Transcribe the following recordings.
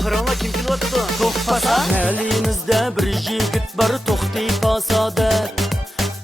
qaranglar kim kelyapti? To'xtasa mahallimizda bir yigit bor to'xti pasada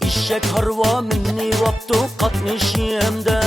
eshak harvo minniyapti qatnashimda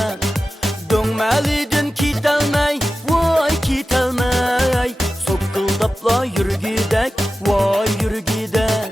do'ngmalidan ketolmay voy ketolmay so'qildabla yurgidak voy yurgidak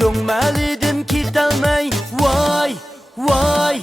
do'ngmalidan ketolmay voy voy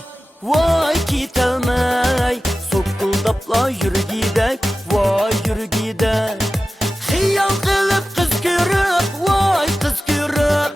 voy ketolmay so'qildabla yurgidak voy yurgidak xiyol qilib qiz ko'rib voy qiz ko'rib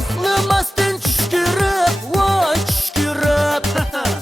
uxlamasdan tush ko'rib voy tush ko'rib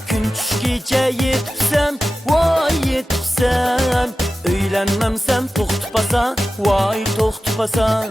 kun tushgacha yetibsan voy yetibsan uylanmamsan to'xtapasan voy to'xtapasan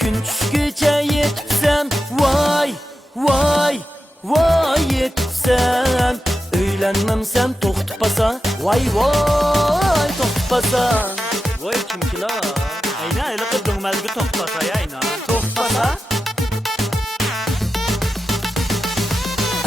kun tushgacha yetibsan voy voy voy yetibsan uylanmamsan to'xtapasan voy voy to'xtapasan Voy kim kelar? Ayna iliqib do'ngmalga to'xtasa ayna. to'xtasa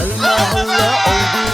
almahalla oldi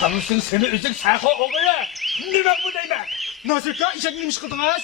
Tanışın seni üzük sayfa oluyor. Ne bak bu deyme? Nasıl ki işe girmiş kıldınız?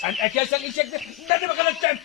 Sen ekersen içeceksin. Ne demek anlatacaksın?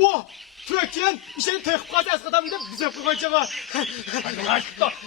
Vah! Türkçen işe tekip kalsa eskiden bir de bize kurbanca var.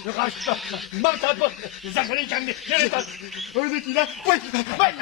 Yukarıda. Bak tatlı. Zakırın kendi. Nereye tat? Öylekiler. Vay! Vay!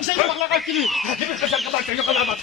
İşe yapmakla kalk geliyor. Gibi kaçak kadar yok kadar bak.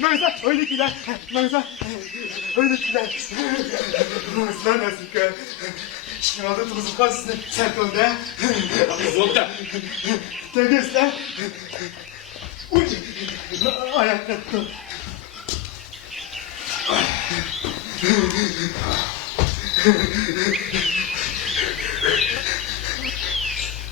Neyse öylekiler. Neyse. Öylekiler. Neyse nasıl ki? Şimdi aldı tuzu kalsın. Serkonda. Zolta. Denizler. Uy! Ayakta tut.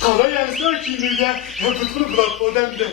Kara yazlar kimliğe tutunu bırak o demde.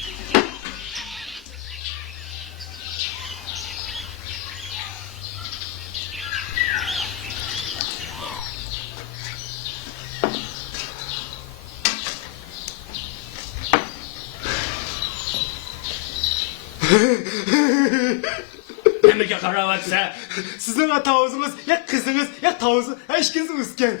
Demek karavatsa. Sizin tavuzunuz ya kızınız ya tavuzu ya işkinizi ısken.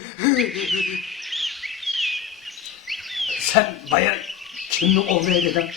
Sen bayağı kimlik olmaya dedin?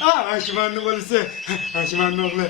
Haşimanlı oğlusu. Haşimanlı oğlu.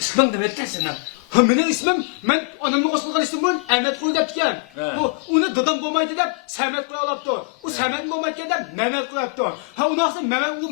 İsmin demek dersin ha? Ha benim ismim, ben anamın qo'shilgan ismim bu Ahmet Qo'y deb ekan. Bu uni dadam bo'lmaydi deb Samet Qo'y olibdi. U Samet bo'lmaydi deb Mehmet qo'yapti. Ha unaqasi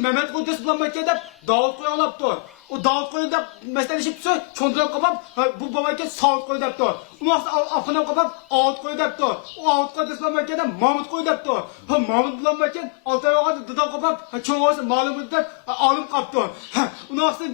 Mehmet Qo'y do'st bo'lmaydi deb Davud Qo'y olibdi. U Davud Qo'y deb masalashib tursa, cho'ndirib qolib, bu bo'lmaydi Saud Qo'y debdi. Unaqasi afqonab qolib, Avut Qo'y debdi. U Avut Qo'y do'st bo'lmaydi deb Mahmud Qo'y debdi. Ha Mahmud bo'lmaydi Oltayog'da dadam qolib, cho'ng'asi ma'lum deb olim qolibdi. Ha unaqasi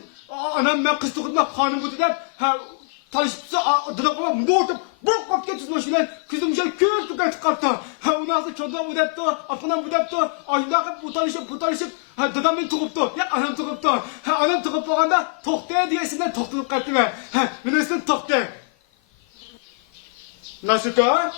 anam men qiz tug'ilib xonim bo'ldi deb tanışıpsa dadaqama mortib bir qop ketsin o'shilar kuzim şöyle ko'p tukan chiqibdi. Ha unaqasi cho'ndan bu debdi, afqonam bu debdi. Oyda qilib bu tanishib dadam meni tug'ibdi. Ya anam tug'ibdi. Ha anam tug'ib bo'lganda to'xta degansidan to'xtalib qoldi. Ha meni ismim to'xta. Nasuka?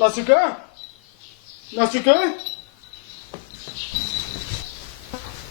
Nasuka? Nasuka?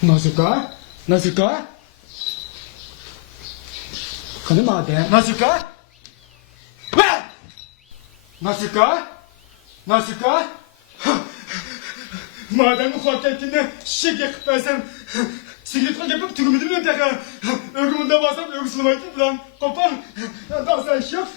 Nasuka? Nasuka? Kanım madem. Nasuka? Nasuka? Nasuka? Madem bu hakikatinde şişek yakıp versem sigaret yapıp türümüdü mü tekrar? Ögümünde basam ögüsülümaydı falan. Kopan. Daha sen iş yok.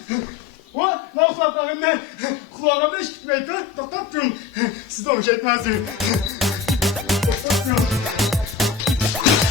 O ne kulaklarımda kulağımda iş gitmeydi. Doktattım. Siz de onu şey etmezdi. Doktattım.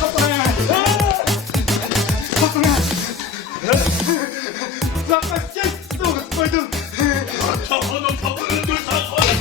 Kapana. Kapana. Zaten sen doğru koydun. Tavanın tavu öldür tavanı.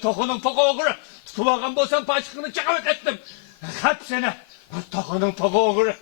toxunun toğuğuru. Tutulağın bolsan paçkını çakavet ettim. Hep seni. Toxunun toğuğuru.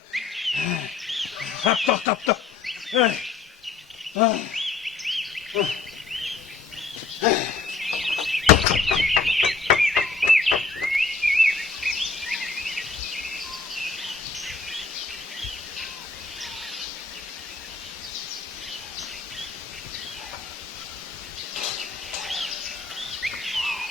Hep top.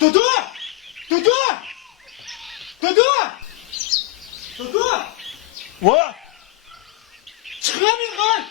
Dudu! Dudu! Dudu! Dudu! What? Çıkamıyorum lan!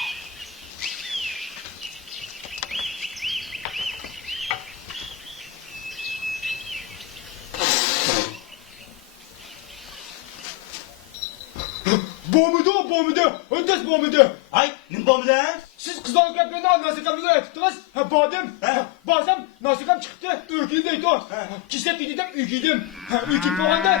Bombaydı. Ötesi bombaydı. Ay, ne bu lan? Siz kızlar köpeğinden nasikamızı öğretittiniz. Badım. Bazen nasikam çıktı. Ürküydü o. Kisep yedim, ürküydüm. Ürküp boğanda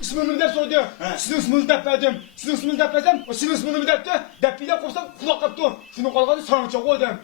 ismini de sordu. Sizin isminizi depledim. Sizin ismini depledim. O sizin ismini depti. Depiyle koysam kulak kaptı. Şunu kalkanı sarınca koydum.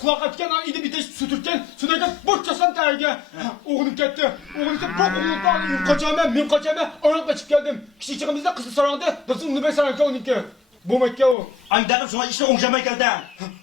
Kulak atken idi bir de sütürken sütürken boşçasam derge. Oğlum gitti. Oğlum gitti. Bok oğlumdan kaçağıma, kaçağıma. Arakla çık geldim. Kişi kızı sarıldı. Nasıl onu ben sarıldı onunki. Boğmak ya o. Ay, dedim sonra işte onca geldi.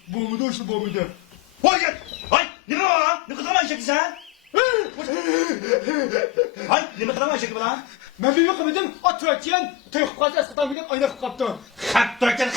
Boğmadı o işte boğmadı. Hoca! Ay, ne var lan? Ne kadar manşaklı sen? Ay, ne kadar manşaklı lan? Ben bir yok dedim. Atırken tek kaldı eskiden bir ayna kaptı. Hep dörtler.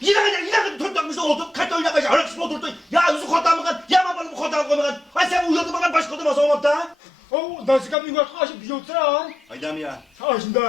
Yine tutmakmışta oldu. Kat oynamaya, araksız oturdu. Ya yüzü kotamıkan, ya babanı kotamıkan. Ay sen uyuyordu bana başka oldu masa olmakta. O nasikam bir karşı bir oturan. Haydam ya. Şimdi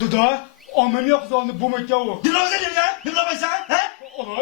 Duda amem yok zanlı boğmak ya o. Ne lan sen ya? Ne lan sen? He?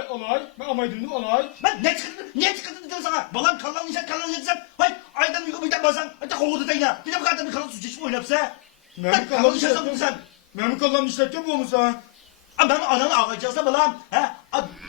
Olay. Ben amaydım olay. Ben ne çıkırdın dedim sana? Balan kallanacaksan. Hay, aydan yukarı bir tane basan. Hatta kovudu da ya. Bir de bu kadar bir kalan su çeşme oynapsa. Ben kallanacaksan bunu sen. Ben kallan işletke bu musa? Ben ananı ağlayacaksa balam. He?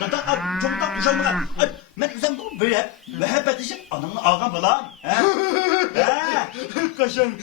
Dada çoktan uşağımı. Ben güzel bunu böyle. Ve hep etişim ananı ağam balam. He? Kaşın.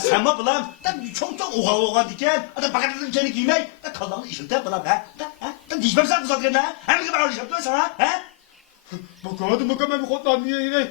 Sen balam. Çok oğa diken. Hatta bakatın içeri giymek. Kallanı işilte balam. He? Dişmem sen kızartken ha? Hem gibi ağlayacak sana. He? Bakalım ben bir kodlan niye?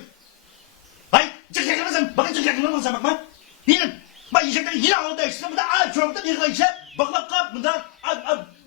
Hay, çık yakınısın. Bakın çık yakınısın bakma. Yine, bak yiyecekleri yine aldı ekstra. Bu da çorapta bir kayışa. Bakla kap, bu da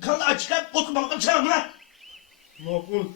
kanlı açık. Otur bakalım çağır mı lan? Makul.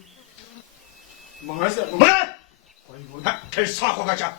Maalesef. Bu ne? Ters sağ kokacak.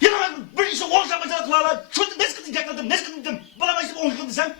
Yine bir işi olacak mesela kılarlar. Şurada ne sıkıntı yakladım, ne sıkıntı. Bana başka bir onlukladın sen.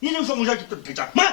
Yine mi son olacak gittim kaçak mı?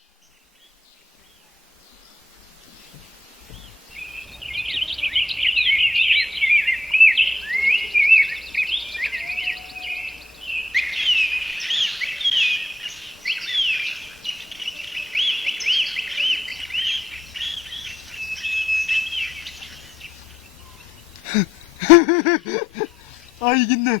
Ay yine.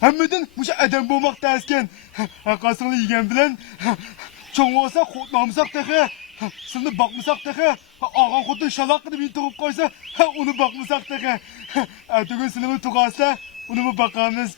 Hemmeden bu şey adam bulmakta esken. Kasını yiyen bilen. Çoğun olsa kodlamısak dahi. Şimdi bakmasak dahi. Ağam kodun şalakını bir tuğup koysa. Onu bakmasak dahi. Ertuğrul sınıfı tuğarsa. Onu mu bakamız?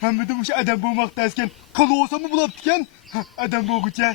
Hemmeden bu şey adam bulmakta esken. Kalı olsa mı bulap diken? Adam bulguca.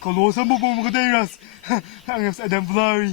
Kalı olsa mı bulmakta değiliz? Angas adam bular.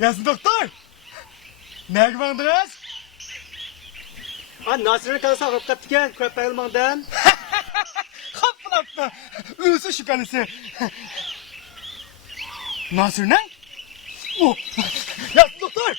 Yazın doktor. Nerede vandınız? Nasır'ın kanısı ağıp kaptıken köp elmandan. Kapı. Ünsü şüphelisi. Nasır ne? Oh. Yazın doktor.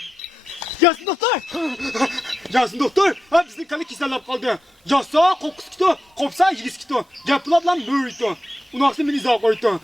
Yazın doktor. Ha bizim kanı kiselap kaldı. Yasa kokusu gitti, kopsa yigis gitti. Yapılar lan möğüttü. Unaqsı men izah koydu.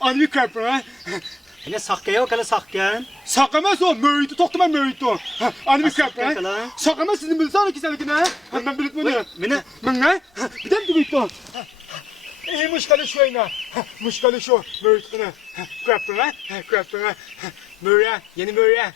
Anı bir köpür ha. Yine sakka yok hele sakkan. Sakamaz o möğüttü, toktuma möğüttü. Anı bir köpür ha. Sakla. Sakamaz sizin bilsana ki seninki ne? Ben bilip bunu. Mene. Ben ne? Bir de mi büyüttü? İyi muşkalı şu oyna. Muşkalı şu. Möğüttü ne? Köpür ha. Köpür ha. Möğüye, yeni möğüye.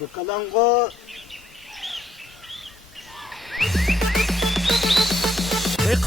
Bakalım o.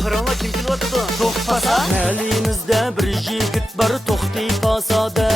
Qarama kim kelyapti? To'xtasa Mahallimizda bir yigit bor to'xtay pasada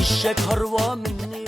Eshak harvo minni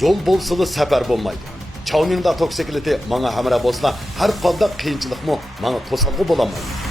Yol bolsa da sefer bolmaydı. Çavningda toksikliti bana hamra bolsa her qanday qiyinchilikmi bana to'salg'i bo'lamaydi.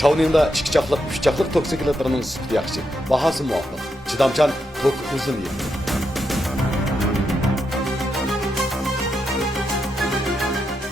Çavningda ikki chaqliq, uch chaqliq toksiklitlarning sifati yaxshi, bahasi muvofiq. Chidamchan tok uzun yedi.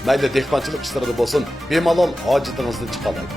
Mayli dehqonchilik ishlarida bo'lsin, bemalol hojitingizdan chiqalaydi.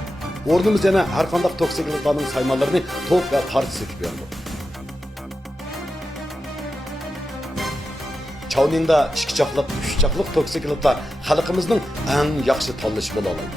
O'rnimiz yana har qanday toksikliklarning saymanlarini to'q va parcha sekib berdi. Çavningda ikki chaqliq, uch chaqliq toksikliklar xalqimizning eng yaxshi tanlashi bo'la oladi.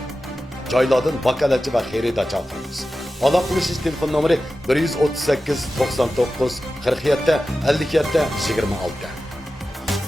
Joylardan vakalachi va xaridor chaqiramiz. Aloqalashish telefon nomeri 138 99 47 57 26.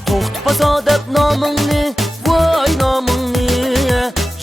To'xtib pasodab nomingni voy nomingni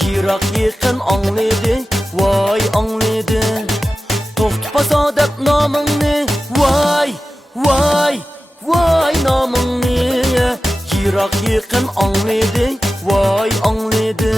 yiroq yaqin angladi voy angladi To'xtib pasodab nomingni voy voy voy nomingni yiroq yaqin angladi voy angladi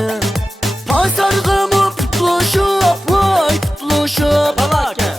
Pasarg'imi putlushib voy putlushib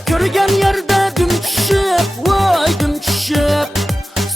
ko'rgan yerda dum tushib voy dum tushib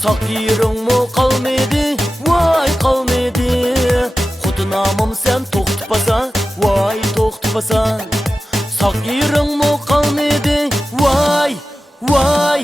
Sakiringmi qalmadi voy qalmadi Xotinamim sen to'xtipasa voy to'xtipasa Sakiringmi qalmadi voy voy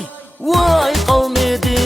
voy qalmadi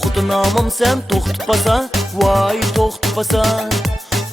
Xotinamim sen to'xtipasa voy to'xtipasa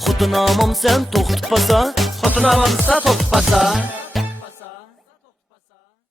Xotinamim sen to'xtipasa Xotinamim sen to'xtipasa.